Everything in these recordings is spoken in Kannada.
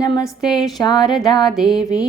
ನಮಸ್ತೆ ಶಾರದಾ ದೇವಿ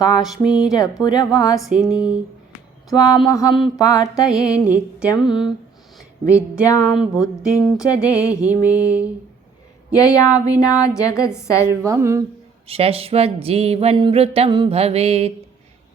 ಕಾಶ್ಮೀರಪುರವಾಸಿನಿ ತ್ವಾಮಹಂ ಪ್ರಾರ್ಥಯೇ ನಿತ್ಯಂ ವಿದ್ಯಾಂ ಬುದ್ಧಿಂ ಚ ದೇಹಿ ಮೇ ಯಯಾ ವಿನಾ ಜಗತ್ಸರ್ವಂ ಶಶ್ವಜ್ಜೀವನ್ಮೃತಂ ಭವೇತ್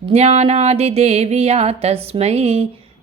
ಜ್ಞಾನಾದಿದೇವಿಯಾ ತಸ್ಮೈ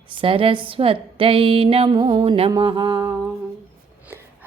ಸರಸ್ವತ್ಯೈ ನಮೋ ನಮಃ.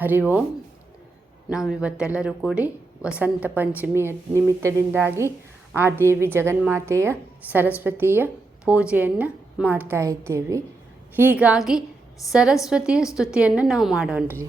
ಹರಿ ಓಂ. ನಾವಿವತ್ತೆಲ್ಲರೂ ಕೂಡಿ ವಸಂತ ಪಂಚಮಿಯ ನಿಮಿತ್ತದಿಂದಾಗಿ ಆ ದೇವಿ ಜಗನ್ಮಾತೆಯ ಸರಸ್ವತಿಯ ಪೂಜೆಯನ್ನು ಮಾಡ್ತಾ ಇದ್ದೇವೆ. ಹೀಗಾಗಿ ಸರಸ್ವತಿಯ ಸ್ತುತಿಯನ್ನು ನಾವು ಮಾಡೋಣ್ರಿ.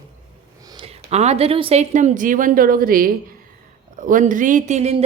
ಆದರೂ ಸಹಿತ ನಮ್ಮ ಜೀವನದೊಳಗ್ರಿ ಒಂದು ರೀತಿಲಿಂದ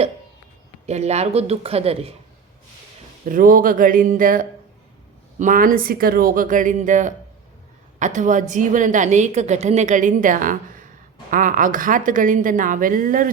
ಎಲ್ಲರಿಗೂ ದುಃಖ ಅದ ರೀ. ರೋಗಗಳಿಂದ, ಮಾನಸಿಕ ರೋಗಗಳಿಂದ ಅಥವಾ ಜೀವನದ ಅನೇಕ ಘಟನೆಗಳಿಂದ, ಆ ಆಘಾತಗಳಿಂದ ನಾವೆಲ್ಲರೂ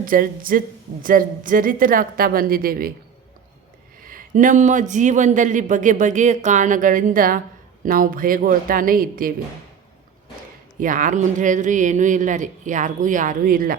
ಜರ್ಜರಿತರಾಗ್ತಾ ಬಂದಿದ್ದೇವೆ. ನಮ್ಮ ಜೀವನದಲ್ಲಿ ಬಗೆ ಬಗೆಯ ಕಾರಣಗಳಿಂದ ನಾವು ಭಯಗೊಳ್ತಾನೇ ಇದ್ದೇವೆ. ಯಾರು ಮುಂದೆ ಹೇಳಿದ್ರು ಏನೂ ಇಲ್ಲ ರೀ, ಯಾರಿಗೂ ಯಾರೂ ಇಲ್ಲ.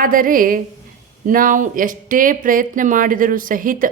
ಆದರೆ ನಾವು ಎಷ್ಟೇ ಪ್ರಯತ್ನ ಮಾಡಿದರೂ ಸಹಿತ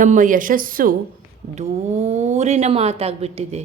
ನಮ್ಮ ಯಶಸ್ಸು ದೂರಿನ ಮಾತಾಗ್ಬಿಟ್ಟಿದೆ.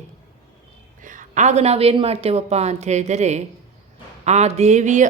ಆಗ ನಾವೇನು ಮಾಡ್ತೇವಪ್ಪ ಅಂತ ಹೇಳಿದರೆ, ಆ ದೇವಿಯ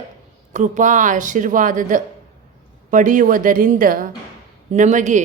ಕೃಪಾ ಆಶೀರ್ವಾದದ ಪಡೆಯುವುದರಿಂದ ನಮಗೆ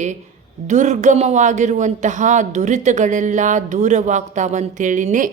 ದುರ್ಗಮವಾಗಿರುವಂತಹ ದುರಿತಗಳೆಲ್ಲ ದೂರವಾಗ್ತಾವಂತೇಳಿನೇ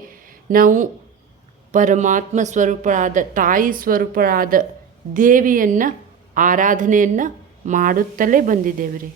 ನಾವು ಪರಮಾತ್ಮ ಸ್ವರೂಪಳಾದ, ತಾಯಿ ಸ್ವರೂಪಳಾದ ದೇವಿಯನ್ನು ಆರಾಧನೆಯನ್ನು ಮಾಡುತ್ತಲೇ ಬಂದಿದ್ದೇವೆ ರೀ.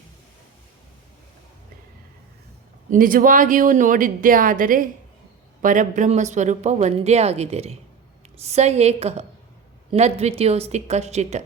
ನಿಜವಾಗಿಯೂ ನೋಡಿದ್ದೇ ಆದರೆ ಪರಬ್ರಹ್ಮ ಸ್ವರೂಪ ಒಂದೇ ಆಗಿದೆ ರೀ. ಸ ಏಕಃ ನ ದ್ವಿತೀಯೋಸ್ತಿ ಕಶ್ಚಿತ್.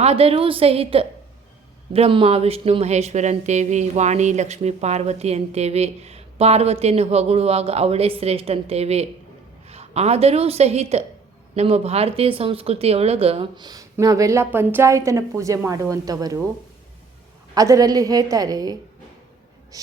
ಆದರೂ ಸಹಿತ ಬ್ರಹ್ಮ ವಿಷ್ಣು ಮಹೇಶ್ವರ ಅಂತೇವೆ, ವಾಣಿ ಲಕ್ಷ್ಮಿ ಪಾರ್ವತಿ ಅಂತೇವೆ. ಪಾರ್ವತಿಯನ್ನು ಹೊಗಳುವಾಗ ಅವಳೇ ಶ್ರೇಷ್ಠ ಅಂತೇವೆ. ಆದರೂ ಸಹಿತ ನಮ್ಮ ಭಾರತೀಯ ಸಂಸ್ಕೃತಿಯೊಳಗೆ ನಾವೆಲ್ಲ ಪಂಚಾಯತನ ಪೂಜೆ ಮಾಡುವಂಥವರು. ಅದರಲ್ಲಿ ಹೇಳ್ತಾರೆ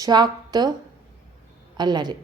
ಶಾಕ್ತ ಅಲ್ಲ ರೀ,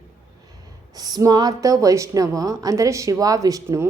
ಸ್ಮಾರ್ತ ವೈಷ್ಣವ ಅಂದರೆ ಶಿವ ವಿಷ್ಣು,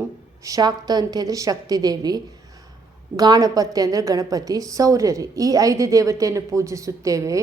ಶಾಕ್ತ ಅಂತ ಹೇಳಿದ್ರೆ ಶಕ್ತಿದೇವಿ, ಗಾಣಪತಿ ಅಂದರೆ ಗಣಪತಿ, ಸೌರ್ಯ ರೀ. ಈ 5 ದೇವತೆಯನ್ನು ಪೂಜಿಸುತ್ತೇವೆ.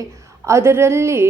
ಅದರಲ್ಲಿ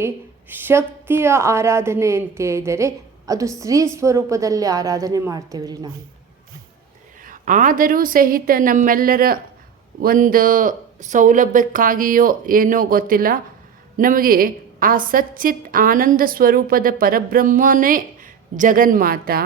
ಶಕ್ತಿಯ ಆರಾಧನೆ ಅಂತ ಹೇಳಿದರೆ ಅದು ಸ್ತ್ರೀ ಸ್ವರೂಪದಲ್ಲಿ ಆರಾಧನೆ ಮಾಡ್ತೇವೆ ರೀ ನಾವು. ಆದರೂ ಸಹಿತ ನಮ್ಮೆಲ್ಲರ ಒಂದು ಸೌಲಭ್ಯಕ್ಕಾಗಿಯೋ ಏನೋ ಗೊತ್ತಿಲ್ಲ, ನಮಗೆ ಆ ಸಚ್ಚಿತ್ ಆನಂದ ಸ್ವರೂಪದ ಪರಬ್ರಹ್ಮನೇ ಜಗನ್ಮಾತಾ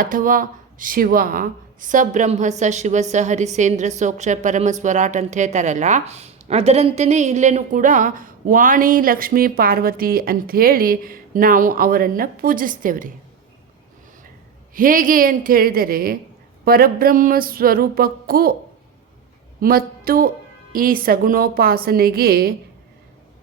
ಅಥವಾ ಶಿವ, ಸ ಬ್ರಹ್ಮ ಸ ಶಿವ ಸ ಹರಿಸೇಂದ್ರ ಸೋಕ್ಷ ಪರಮ ಸ್ವರಾಟ್ ಅಂತ ಹೇಳ್ತಾರಲ್ಲ, ಅದರಂತೆಯೇ ಇಲ್ಲೇನೂ ಕೂಡ ವಾಣಿ ಲಕ್ಷ್ಮಿ ಪಾರ್ವತಿ ಅಂಥೇಳಿ ನಾವು ಅವರನ್ನು ಪೂಜಿಸ್ತೇವೆ ರೀ. ಹೇಗೆ ಅಂತ ಹೇಳಿದರೆ, ಪರಬ್ರಹ್ಮ ಸ್ವರೂಪಕ್ಕೂ ಮತ್ತು ಈ ಸಗುಣೋಪಾಸನೆಗೆ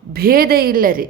ಭೇದ ಇಲ್ಲ ರೀ.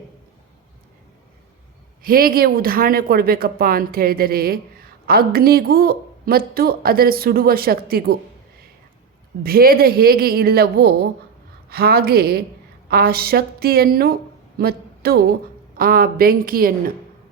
ಹೇಗೆ ಉದಾಹರಣೆ ಕೊಡಬೇಕಪ್ಪ ಅಂತ ಹೇಳಿದರೆ, ಅಗ್ನಿಗೂ ಮತ್ತು ಅದರ ಸುಡುವ ಶಕ್ತಿಗೂ ಭೇದ ಹೇಗೆ ಇಲ್ಲವೋ ಹಾಗೆ ಆ ಶಕ್ತಿಯನ್ನು ಮತ್ತು ಆ ಬೆಂಕಿಯನ್ನು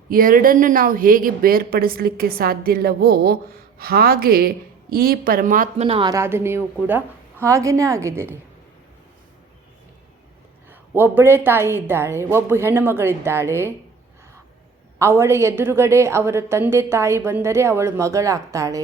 ಎರಡನ್ನು ನಾವು ಹೇಗೆ ಬೇರ್ಪಡಿಸಲಿಕ್ಕೆ ಸಾಧ್ಯ ಇಲ್ಲವೋ ಹಾಗೆ ಈ ಪರಮಾತ್ಮನ ಆರಾಧನೆಯೂ ಕೂಡ ಹಾಗೆಯೇ ಆಗಿದೆ ರೀ. ಒಬ್ಬಳೇ ತಾಯಿ ಇದ್ದಾಳೆ, ಒಬ್ಬ ಹೆಣ್ಣು ಮಗಳಿದ್ದಾಳೆ. ಅವಳ ಎದುರುಗಡೆ ಅವರ ತಂದೆ ತಾಯಿ ಬಂದರೆ ಅವಳು ಮಗಳಾಗ್ತಾಳೆ,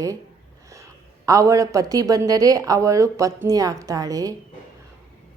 ಅವಳ ಪತಿ ಬಂದರೆ ಅವಳು ಪತ್ನಿ ಆಗ್ತಾಳೆ,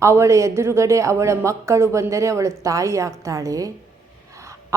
ಅವಳ ಎದುರುಗಡೆ ಅವಳ ಮಕ್ಕಳು ಬಂದರೆ ಅವಳ ತಾಯಿ ಆಗ್ತಾಳೆ,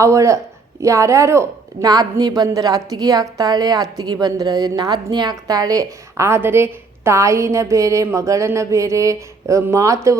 ಅವಳ ಯಾರ್ಯಾರೋ ನಾದ್ನಿ ಬಂದರೆ ಅತ್ತಿಗೆ ಆಗ್ತಾಳೆ, ಅತ್ತಿಗೆ ಬಂದರೆ ನಾದ್ನಿ ಆಗ್ತಾಳೆ. ಆದರೆ ತಾಯಿನ ಬೇರೆ, ಮಗಳನ್ನ ಬೇರೆ, ಮಾತು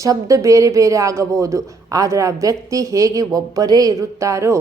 ಶಬ್ದ ಬೇರೆ ಬೇರೆ ಆಗಬಹುದು. ಆದರೆ ಆ ವ್ಯಕ್ತಿ ಹೇಗೆ ಒಬ್ಬರೇ ಇರುತ್ತಾರೋ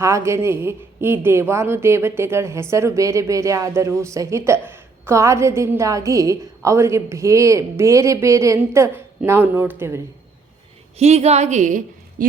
ಹಾಗೆಯೇ ಈ ದೇವಾನುದೇವತೆಗಳ ಹೆಸರು ಬೇರೆ ಬೇರೆ ಆದರೂ ಸಹಿತ ಕಾರ್ಯದಿಂದಾಗಿ ಅವರಿಗೆ ಬೇರೆ ಬೇರೆ ಅಂತ ನಾವು ನೋಡ್ತೇವೆ ರೀ. ಹೀಗಾಗಿ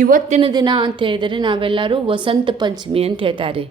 ಇವತ್ತಿನ ದಿನ ಅಂತ ಹೇಳಿದರೆ ನಾವೆಲ್ಲರೂ ವಸಂತ ಪಂಚಮಿ ಅಂತ ಹೇಳ್ತಾರೆ.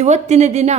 ಇವತ್ತಿನ ದಿನ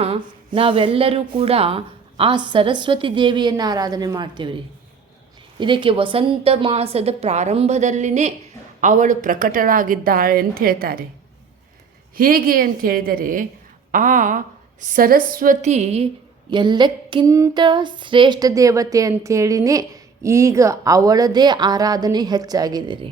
ನಾವೆಲ್ಲರೂ ಕೂಡ ಆ ಸರಸ್ವತಿ ದೇವಿಯನ್ನು ಆರಾಧನೆ ಮಾಡ್ತೇವೆ ರೀ. ಇದಕ್ಕೆ ವಸಂತ ಮಾಸದ ಪ್ರಾರಂಭದಲ್ಲಿನೇ ಅವಳು ಪ್ರಕಟಳಾಗಿದ್ದಾಳೆ ಅಂತ ಹೇಳ್ತಾರೆ. ಹೇಗೆ ಅಂತ ಹೇಳಿದರೆ, ಆ ಸರಸ್ವತಿ ಎಲ್ಲಕ್ಕಿಂತ ಶ್ರೇಷ್ಠ ದೇವತೆ ಅಂಥೇಳಿನೇ ಈಗ ಅವಳದೇ ಆರಾಧನೆ ಹೆಚ್ಚಾಗಿದೆ ರೀ.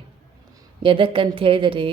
ಎದಕ್ಕಂತ ಹೇಳಿದರೆ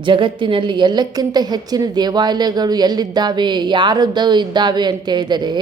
ಜಗತ್ತಿನಲ್ಲಿ ಎಲ್ಲಕ್ಕಿಂತ ಹೆಚ್ಚಿನ ದೇವಾಲಯಗಳು ಎಲ್ಲಿದ್ದಾವೆ, ಯಾರದ್ದು ಇದ್ದಾವೆ ಅಂತ ಹೇಳಿದರೆ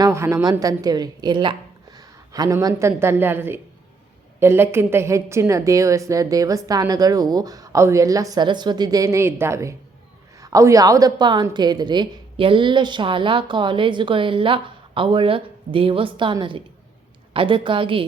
ನಾವು ಹನುಮಂತ ಅಂತೇವ್ರಿ. ಇಲ್ಲ, ಹನುಮಂತಂತಲ್ಲ ರೀ. ಎಲ್ಲಕ್ಕಿಂತ ಹೆಚ್ಚಿನ ದೇವಸ್ಥಾನಗಳು ಅವು ಎಲ್ಲ ಸರಸ್ವತಿದೇನೇ ಇದ್ದಾವೆ. ಅವು ಯಾವುದಪ್ಪ ಅಂತ ಹೇಳಿದರೆ ಎಲ್ಲ ಶಾಲಾ ಕಾಲೇಜುಗಳೆಲ್ಲ ಅವಳ ದೇವಸ್ಥಾನ ರೀ. ಅದಕ್ಕಾಗಿ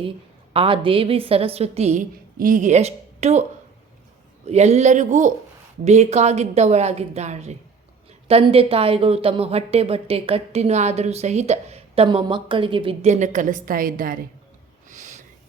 ಆ ದೇವಿ ಸರಸ್ವತಿ ಈಗ ಎಷ್ಟು ಎಲ್ಲರಿಗೂ ಬೇಕಾಗಿದ್ದವಳಾಗಿದ್ದಾಳ್ರಿ. ತಂದೆ ತಾಯಿಗಳು ತಮ್ಮ ಹೊಟ್ಟೆ ಬಟ್ಟೆ ಕಟ್ಟಿನಾದರೂ ಸಹಿತ ತಮ್ಮ ಮಕ್ಕಳಿಗೆ ವಿದ್ಯೆಯನ್ನು ಕಲಿಸ್ತಾ ಇದ್ದಾರೆ.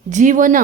ಜೀವನ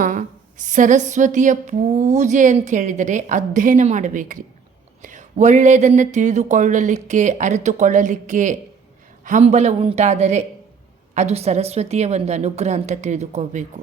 ಸರಸ್ವತಿಯ ಪೂಜೆ ಅಂತ ಹೇಳಿದರೆ ಅಧ್ಯಯನ ಮಾಡಬೇಕ್ರಿ. ಒಳ್ಳೆಯದನ್ನು ತಿಳಿದುಕೊಳ್ಳಲಿಕ್ಕೆ, ಅರಿತುಕೊಳ್ಳಲಿಕ್ಕೆ ಹಂಬಲ ಉಂಟಾದರೆ ಅದು ಸರಸ್ವತಿಯ ಒಂದು ಅನುಗ್ರಹ ಅಂತ ತಿಳಿದುಕೊಳ್ಬೇಕು.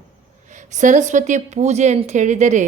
ಸರಸ್ವತಿಯ ಪೂಜೆ ಅಂತ ಹೇಳಿದರೆ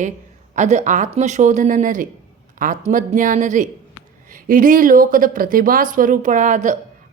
ಅದು ಆತ್ಮಶೋಧನನ ರೀ, ಆತ್ಮಜ್ಞಾನ ರೀ. ಇಡೀ ಲೋಕದ ಪ್ರತಿಭಾ ಸ್ವರೂಪಳಾದ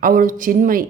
ಅವಳು ಚಿನ್ಮಯಿ.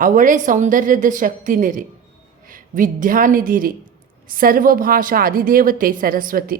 ಅವಳೇ ಸೌಂದರ್ಯದ ಶಕ್ತಿನೇ ರೀ, ವಿದ್ಯಾನಿಧಿ ರೀ, ಸರ್ವಭಾಷಾ ಅಧಿದೇವತೆ ಸರಸ್ವತಿ.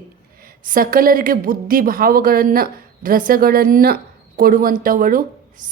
ಸಕಲರಿಗೆ ಬುದ್ಧಿ ಭಾವಗಳನ್ನು ರಸಗಳನ್ನು ಕೊಡುವಂಥವಳು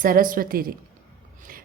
ಸರಸ್ವತಿ ರೀ.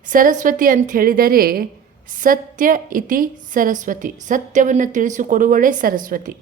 ಸರಸ್ವತಿ ಅಂತ ಹೇಳಿದರೆ ಸತ್ಯ ಇತಿ ಸರಸ್ವತಿ, ಸತ್ಯವನ್ನು ತಿಳಿಸಿಕೊಡುವಳೇ ಸರಸ್ವತಿ.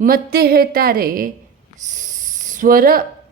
ಮತ್ತೆ ಹೇಳ್ತಾರೆ ಸ್ವರ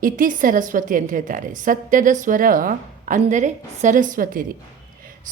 ಇತಿ ಸರಸ್ವತಿ ಅಂತ ಹೇಳ್ತಾರೆ. ಸತ್ಯದ ಸ್ವರ ಅಂದರೆ ಸರಸ್ವತಿ ರೀ.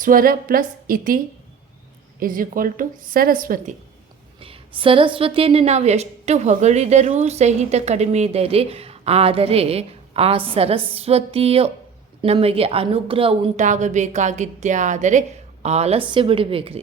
ಸ್ವರ ಪ್ಲಸ್ ಇತಿ ಇಸ್ ಈಕ್ವಲ್ ಟು ಸರಸ್ವತಿ. ಸರಸ್ವತಿಯನ್ನು ನಾವು ಎಷ್ಟು ಹೊಗಳಿದರೂ ಸಹಿತ ಕಡಿಮೆ ಇದೆ ರೀ. ಆದರೆ ಆ ಸರಸ್ವತಿಯ ನಮಗೆ ಅನುಗ್ರಹ ಉಂಟಾಗಬೇಕಾಗಿದ್ದೇ ಆದರೆ ಆಲಸ್ಯ ಬಿಡಬೇಕ್ರಿ.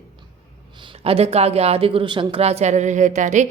ಅದಕ್ಕಾಗಿ ಆದಿಗುರು ಶಂಕರಾಚಾರ್ಯರು ಹೇಳ್ತಾರೆ,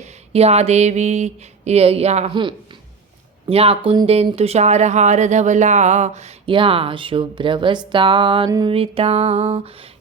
ಯಾ ದೇವಿ ಯಾ ಕುಂದೇನ್ ತುಷಾರಹಾರಧವಲ, ಯಾ ಶುಭ್ರವಸ್ತಾನ್ವಿತ,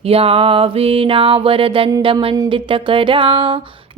ಯಾ ವೀಣಾವರದಂಡಮಂಡಿತಕರ,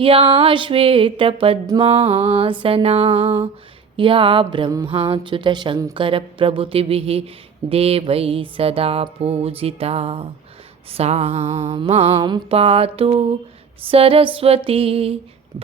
ಯಾ ಶ್ವೇತ ಪದ್ಮಾಸನ, ಯಾ ಬ್ರಹ್ಮಾಚ್ಯುತ ಶಂಕರ ಪ್ರಭೃತಿಭಿಃ ದೇವೈ ಸದಾ ಪೂಜಿತಾ, ಸಾ ಮಾಂ ಪಾತು ಸರಸ್ವತಿ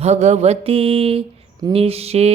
ಭಗವತಿ ನಿಶೇಷಜಾಡ್ಯಾಪಹ.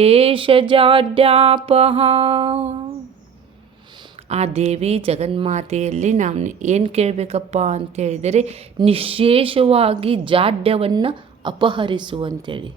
ಆ ದೇವಿ ಜಗನ್ಮಾತೆಯಲ್ಲಿ ನಾವು ಏನು ಕೇಳಬೇಕಪ್ಪ ಅಂತ ಹೇಳಿದರೆ ನಿಶೇಷವಾಗಿ ಜಾಡ್ಯವನ್ನು ಅಪಹರಿಸುವಂತೇಳಿ.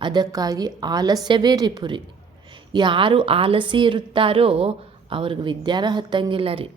ಅದಕ್ಕಾಗಿ ಆಲಸ್ಯವೇ ರಿಪುರಿ. ಯಾರು ಆಲಸಿ ಇರುತ್ತಾರೋ ಅವ್ರಿಗೆ ವಿದ್ಯಾನ ಹತ್ತಂಗಿಲ್ಲ ರೀ.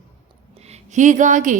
ಹೀಗಾಗಿ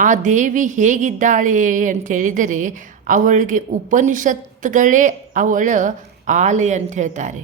ಆ ದೇವಿ ಹೇಗಿದ್ದಾಳೆ ಅಂತ ಹೇಳಿದರೆ ಅವಳಿಗೆ ಉಪನಿಷತ್ತುಗಳೇ ಅವಳ ಆಲಯ ಅಂತ ಹೇಳ್ತಾರೆ.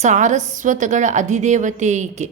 ಸಾರಸ್ವತಗಳ ಅಧಿದೇವತೆ ಈಕೆ.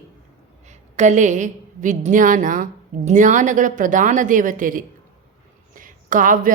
ಕಲೆ, ವಿಜ್ಞಾನ, ಜ್ಞಾನಗಳ ಪ್ರಧಾನ ದೇವತೆ ರೀ. ಕಾವ್ಯ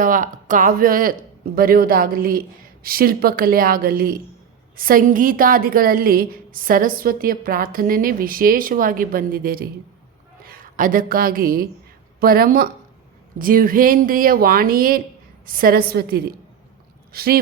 ಬರೆಯೋದಾಗಲಿ, ಶಿಲ್ಪಕಲೆ ಆಗಲಿ, ಸಂಗೀತಾದಿಗಳಲ್ಲಿ ಸರಸ್ವತಿಯ ಪ್ರಾರ್ಥನೆಯೇ ವಿಶೇಷವಾಗಿ ಬಂದಿದೆ ರೀ. ಅದಕ್ಕಾಗಿ ಪರಮ ಜಿಹ್ವೇಂದ್ರಿಯ ವಾಣಿಯೇ ಸರಸ್ವತಿ ರೀ. ಶ್ರೀ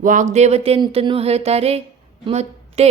ವಾಗ್ದೇವತೆ ಅಂತಲೂ ಹೇಳ್ತಾರೆ. ಮತ್ತು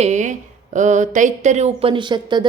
ತೈತ್ತರೀಯ ಉಪನಿಷತ್ತದ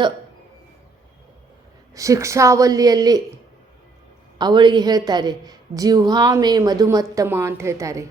ಶಿಕ್ಷಾವಲ್ಲಿಯಲ್ಲಿ ಅವಳಿಗೆ ಹೇಳ್ತಾರೆ ಜಿಹ್ವಾಮೇ ಮಧುಮತ್ತಮ ಅಂತ ಹೇಳ್ತಾರೆ.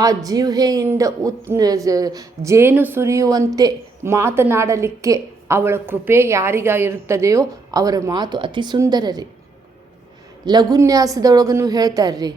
ಆ ಜಿಹ್ವೆಯಿಂದ ಜೇನು ಸುರಿಯುವಂತೆ ಮಾತನಾಡಲಿಕ್ಕೆ ಅವಳ ಕೃಪೆ ಯಾರಿಗಾಗಿರುತ್ತದೆಯೋ ಅವರ ಮಾತು ಅತಿ ಸುಂದರ ರೀ. ಲಘುನ್ಯಾಸದೊಳಗೂ ಹೇಳ್ತಾರೆ ರೀ,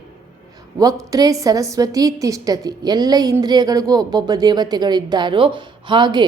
ವಕ್ತ್ರೇ ಸರಸ್ವತಿ ತಿಷ್ಠತಿ. ಎಲ್ಲ ಇಂದ್ರಿಯಗಳಿಗೂ ಒಬ್ಬೊಬ್ಬ ದೇವತೆಗಳಿದ್ದಾರೋ ಹಾಗೆ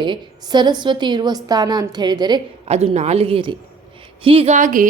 ಸರಸ್ವತಿ ಇರುವ ಸ್ಥಾನ ಅಂತ ಹೇಳಿದರೆ ಅದು ನಾಲಿಗೆ ರೀ. ಹೀಗಾಗಿ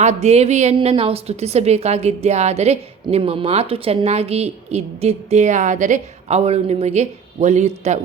ಆ ದೇವಿಯನ್ನು ನಾವು ಸ್ತುತಿಸಬೇಕಾಗಿದ್ದೇ ಆದರೆ ನಿಮ್ಮ ಮಾತು ಚೆನ್ನಾಗಿ ಇದ್ದಿದ್ದೇ ಆದರೆ ಅವಳು ನಿಮಗೆ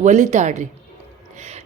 ಒಲಿತಾಳ್ರಿ.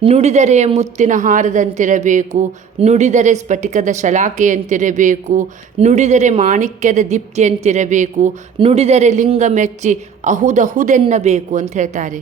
ನುಡಿದರೆ ಮುತ್ತಿನ ಹಾರದಂತಿರಬೇಕು, ನುಡಿದರೆ ಸ್ಫಟಿಕದ ಶಲಾಕೆಯಂತಿರಬೇಕು, ನುಡಿದರೆ ಮಾಣಿಕ್ಯದ ದೀಪ್ತಿಯಂತಿರಬೇಕು, ನುಡಿದರೆ ಲಿಂಗ ಮೆಚ್ಚಿ ಅಹುದಹುದೆನ್ನಬೇಕು ಅಂತ ಹೇಳ್ತಾರೆ.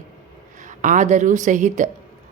ಆದರೂ ಸಹಿತ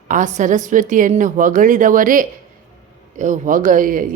ಆ ಸರಸ್ವತಿಯನ್ನು ಹೊಗಳಿದವರೇ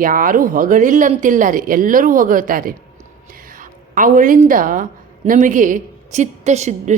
ಯಾರೂ ಹೊಗಳಿಲ್ಲಂತಿಲ್ಲ ರೀ, ಎಲ್ಲರೂ ಹೊಗಳ್ತಾರೆ. ಅವಳಿಂದ ನಮಗೆ ಚಿತ್ತ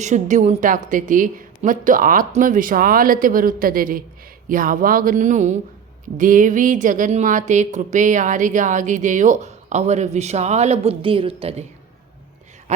ಶುದ್ಧಿ ಉಂಟಾಗ್ತೈತಿ ಮತ್ತು ಆತ್ಮ ವಿಶಾಲತೆ ಬರುತ್ತದೆ ರೀ. ಯಾವಾಗಲೂ ದೇವಿ ಜಗನ್ಮಾತೆ ಕೃಪೆ ಯಾರಿಗೆ ಆಗಿದೆಯೋ ಅವರ ವಿಶಾಲ ಬುದ್ಧಿ ಇರುತ್ತದೆ.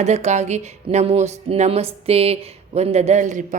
ಅದಕ್ಕಾಗಿ ನಮಸ್ತೆ ಒಂದದಲ್ರಿಪ್ಪ,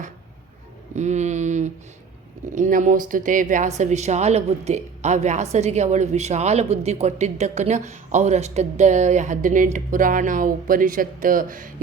ನಮೋಸ್ತುತೆ ವ್ಯಾಸ ವಿಶಾಲ ಬುದ್ಧಿ. ಆ ವ್ಯಾಸರಿಗೆ ಅವಳು ವಿಶಾಲ ಬುದ್ಧಿ ಕೊಟ್ಟಿದ್ದಕ್ಕನ ಅವರು ಅಷ್ಟದ್ದ 18 ಪುರಾಣ ಉಪನಿಷತ್ತು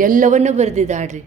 ಎಲ್ಲವನ್ನು ಬರೆದಿದ್ದಾಳ್ರಿ.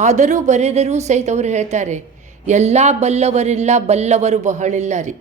ಆದರೂ ಬರೆದರೂ ಸಹಿತ ಅವರು ಹೇಳ್ತಾರೆ, ಎಲ್ಲ ಬಲ್ಲವರಿಲ್ಲ, ಬಲ್ಲವರು ಬಹಳಿಲ್ಲ ರೀ.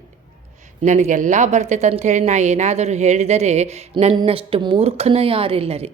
ನನಗೆಲ್ಲ ಬರ್ತೈತೆ ಅಂಥೇಳಿ ನಾ ಏನಾದರೂ ಹೇಳಿದರೆ ನನ್ನಷ್ಟು ಮೂರ್ಖನ ಯಾರಿಲ್ಲ ರೀ.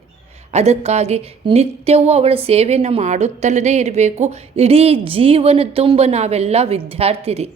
ಅದಕ್ಕಾಗಿ ನಿತ್ಯವೂ ಅವಳ ಸೇವೆಯನ್ನು ಮಾಡುತ್ತಲೇ ಇರಬೇಕು. ಇಡೀ ಜೀವನ ತುಂಬ ನಾವೆಲ್ಲ ವಿದ್ಯಾರ್ಥಿ ರೀ.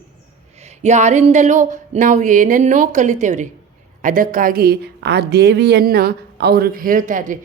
ಯಾರಿಂದಲೂ ನಾವು ಏನನ್ನೋ ಕಲಿತೇವ್ರಿ. ಅದಕ್ಕಾಗಿ ಆ ದೇವಿಯನ್ನು ಅವ್ರಿಗೆ ಹೇಳ್ತಾರೆ ರೀ.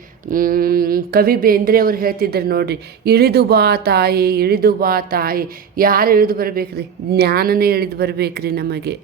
ಕವಿ ಬೇಂದ್ರೆ ಅವ್ರು ಹೇಳ್ತಿದ್ದಾರೆ ನೋಡ್ರಿ, ಇಳಿದು ಬಾ ತಾಯಿ, ಇಳಿದು ಬಾ ತಾಯಿ. ಯಾರು ಇಳಿದು ಬರಬೇಕ್ರಿ? ಜ್ಞಾನನೇ ಇಳಿದು ಬರಬೇಕ್ರಿ ನಮಗೆ.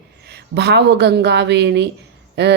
ಭಾವಗಂಗಾವೇಣಿ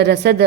ರಸದ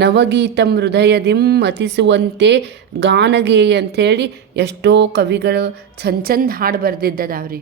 ನವಗೀತಂ ಹೃದಯದಿಂ ಮತಿಸುವಂತೆ ಗಾನಗೇಯ ಅಂಥೇಳಿ ಎಷ್ಟೋ ಕವಿಗಳು ಚಂದ ಹಾಡು ಬರೆದಿದ್ದದಾವ್ರಿ.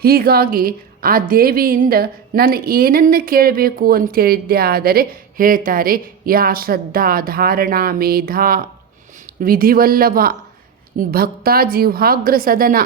ಹೀಗಾಗಿ ಆ ದೇವಿಯಿಂದ ನಾನು ಏನನ್ನು ಕೇಳಬೇಕು ಅಂತೇಳಿದ್ದೆ ಆದರೆ ಹೇಳ್ತಾರೆ, ಯಾ ಶ್ರದ್ಧಾ ಧಾರಣಾ ಮೇಧಾ ವಿಧಿವಲ್ಲಭ ಭಕ್ತ ಜಿಹ್ವಾಗ್ರ ಸದನ.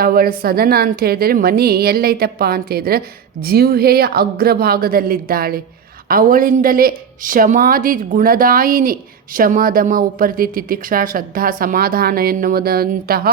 ಅವಳ ಸದನ ಅಂತ ಹೇಳಿದರೆ ಮನೆ ಎಲ್ಲೈತಪ್ಪ ಅಂತ ಹೇಳಿದ್ರೆ ಜಿಹ್ವೆಯ ಅಗ್ರಭಾಗದಲ್ಲಿದ್ದಾಳೆ. ಅವಳಿಂದಲೇ ಶಮಾದಿ ಗುಣದಾಯಿನಿ, ಶಮ ದಮ ಉಪರತಿ ತಿತಿಕ್ಷಾ ಶ್ರದ್ಧಾ ಸಮಾಧಾನ ಎನ್ನುವುದಂತಹ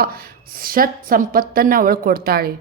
ಷಟ್ ಸಂಪತ್ತನ್ನು ಅವಳು ಕೊಡ್ತಾಳೆ.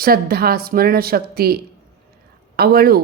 ಶ್ರದ್ಧಾ ಸ್ಮರಣ ಶಕ್ತಿ. ಅವಳು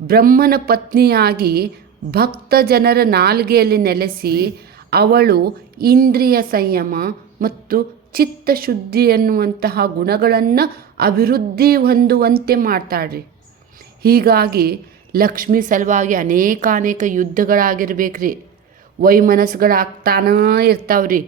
ಬ್ರಹ್ಮನ ಪತ್ನಿಯಾಗಿ ಭಕ್ತ ಜನರ ನಾಲ್ಗೆಯಲ್ಲಿ ನೆಲೆಸಿ ಅವಳು ಇಂದ್ರಿಯ ಸಂಯಮ ಮತ್ತು ಚಿತ್ತಶುದ್ಧಿ ಎನ್ನುವಂತಹ ಗುಣಗಳನ್ನು ಅಭಿವೃದ್ಧಿ ಹೊಂದುವಂತೆ ಮಾಡ್ತಾಳ್ರಿ. ಹೀಗಾಗಿ ಲಕ್ಷ್ಮಿ ಸಲುವಾಗಿ ಅನೇಕ ಯುದ್ಧಗಳಾಗಿರ್ಬೇಕ್ರಿ. ವೈಮನಸ್ಸುಗಳಾಗ್ತಾನೇ ಇರ್ತಾವ್ರಿ.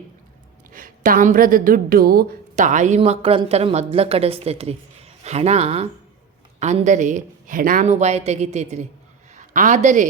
ತಾಮ್ರದ ದುಡ್ಡು ತಾಯಿ ಮಕ್ಕಳಂತರ ಮೊದಲ ಕಡಿಸ್ತೈತ್ರಿ. ಹಣ ಅಂದರೆ ಹೆಣಾನು ಬಾಯಿ ತೆಗಿತೈತ್ರಿ. ಆದರೆ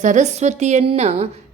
ಸರಸ್ವತಿಯನ್ನು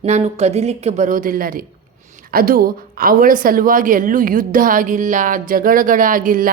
ನಾನು ಕದಿಲಿಕ್ಕೆ ಬರೋದಿಲ್ಲ ರೀ. ಅದು ಅವಳ ಸಲುವಾಗಿ ಎಲ್ಲೂ ಯುದ್ಧ ಆಗಿಲ್ಲ, ಜಗಳಗಳಾಗಿಲ್ಲ.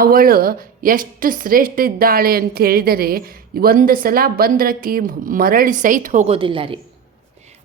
ಅವಳು ಎಷ್ಟು ಶ್ರೇಷ್ಠ ಇದ್ದಾಳೆ ಅಂತ ಹೇಳಿದರೆ ಒಂದು ಸಲ ಬಂದ್ರಕ್ಕಿ ಮರಳಿ ಸಹಿತ ಹೋಗೋದಿಲ್ಲ ರೀ.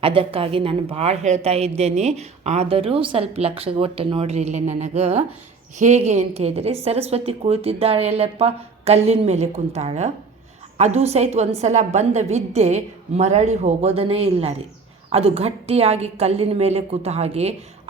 ಅದಕ್ಕಾಗಿ ನಾನು ಭಾಳ ಹೇಳ್ತಾ ಇದ್ದೇನೆ. ಆದರೂ ಸ್ವಲ್ಪ ಲಕ್ಷ ಕೊಟ್ಟು ನೋಡ್ರಿ ಇಲ್ಲೇ ನನಗೆ ಹೇಗೆ ಅಂತ ಹೇಳಿದರೆ, ಸರಸ್ವತಿ ಕುಳಿತಿದ್ದಾಳೆ ಎಲ್ಲಪ್ಪ ಕಲ್ಲಿನ ಮೇಲೆ ಕುಂತಾಳ. ಅದು ಸಹಿತ ಒಂದು ಸಲ ಬಂದ ವಿದ್ಯೆ ಮರಳಿ ಹೋಗೋದನ್ನೇ ಇಲ್ಲ ರೀ. ಅದು ಗಟ್ಟಿಯಾಗಿ ಕಲ್ಲಿನ ಮೇಲೆ ಕೂತ ಹಾಗೆ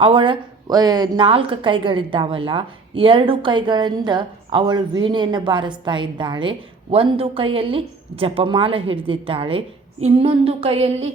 ಅವಳ 4 ಕೈಗಳಿದ್ದಾವಲ್ಲ, 2 ಕೈಗಳಿಂದ ಅವಳು ವೀಣೆಯನ್ನು ಬಾರಿಸ್ತಾ ಇದ್ದಾಳೆ. ಒಂದು ಕೈಯಲ್ಲಿ ಜಪಮಾಲ ಹಿಡಿದಿದ್ದಾಳೆ, ಇನ್ನೊಂದು ಕೈಯಲ್ಲಿ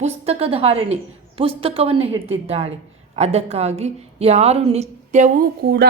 ಪುಸ್ತಕಧಾರಿಣಿ, ಪುಸ್ತಕವನ್ನು ಹಿಡಿದಿದ್ದಾಳೆ. ಅದಕ್ಕಾಗಿ ಯಾರು ನಿತ್ಯವೂ ಕೂಡ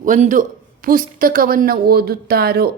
ಒಂದು ಪುಸ್ತಕವನ್ನು ಓದುತ್ತಾರೋ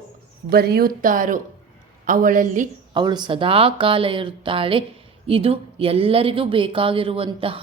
ಬರೆಯುತ್ತಾರೋ ಅವಳಲ್ಲಿ ಅವಳು ಸದಾಕಾಲ ಇರುತ್ತಾಳೆ. ಇದು ಎಲ್ಲರಿಗೂ ಬೇಕಾಗಿರುವಂತಹ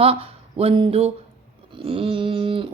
ಒಂದು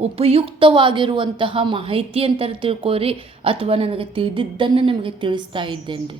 ಉಪಯುಕ್ತವಾಗಿರುವಂತಹ ಮಾಹಿತಿ ಅಂತಾರೆ ತಿಳ್ಕೋರಿ, ಅಥವಾ ನನಗೆ ತಿಳಿದಿದ್ದನ್ನು ನಿಮಗೆ ತಿಳಿಸ್ತಾ ಇದ್ದೇನೆ ರೀ.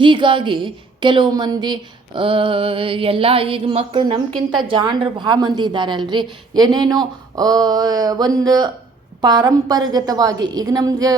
ಹೀಗಾಗಿ ಕೆಲವು ಮಂದಿ ಎಲ್ಲ ಈಗ ಮಕ್ಕಳು ನಮಗಿಂತ ಜಾಣರು ಭಾಳ ಮಂದಿ ಇದ್ದಾರಲ್ರಿ. ಏನೇನೋ ಒಂದು ಪಾರಂಪರಿಕವಾಗಿ ಈಗ ನಮಗೆ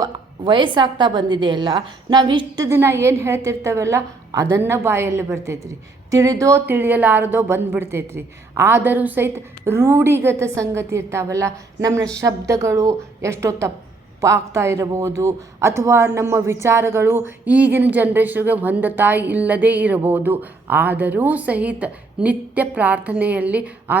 ವಯಸ್ಸಾಗ್ತಾ ಬಂದಿದೆಯಲ್ಲ, ನಾವು ಇಷ್ಟು ದಿನ ಏನು ಹೇಳ್ತಿರ್ತೇವಲ್ಲ ಅದನ್ನು ಬಾಯಲ್ಲಿ ಬರ್ತೈತ್ರಿ. ತಿಳಿದೋ ತಿಳಿಯಲಾರದೋ ಬಂದುಬಿಡ್ತೈತ್ರಿ. ಆದರೂ ಸಹಿತ ರೂಢಿಗತ ಸಂಗತಿ ಇರ್ತಾವಲ್ಲ, ನಮ್ಮ ಶಬ್ದಗಳು ಎಷ್ಟೋ ತಪ್ಪಾಗ್ತಾ ಇರಬಹುದು, ಅಥವಾ ನಮ್ಮ ವಿಚಾರಗಳು ಈಗಿನ ಜನ್ರೇಷನ್ಗೆ ಹೊಂದುತ್ತಾ ಇಲ್ಲದೇ ಇರಬಹುದು. ಆದರೂ ಸಹಿತ ನಿತ್ಯ ಪ್ರಾರ್ಥನೆಯಲ್ಲಿ ಆ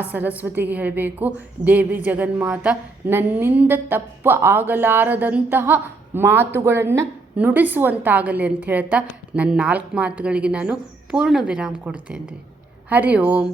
ಸರಸ್ವತಿಗೆ ಹೇಳಬೇಕು, ದೇವಿ ಜಗನ್ಮಾತ ನನ್ನಿಂದ ತಪ್ಪು ಆಗಲಾರದಂತಹ ಮಾತುಗಳನ್ನು ನುಡಿಸುವಂತಾಗಲಿ ಅಂತ ಹೇಳ್ತಾ ನನ್ನ 4 ಮಾತುಗಳಿಗೆ ನಾನು ಪೂರ್ಣ ವಿರಾಮ ಕೊಡ್ತೇನೆ ರೀ. ಹರಿ ಓಂ.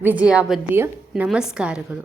ವಿಜಯಾಬದ್ಧಿಯ ನಮಸ್ಕಾರಗಳು.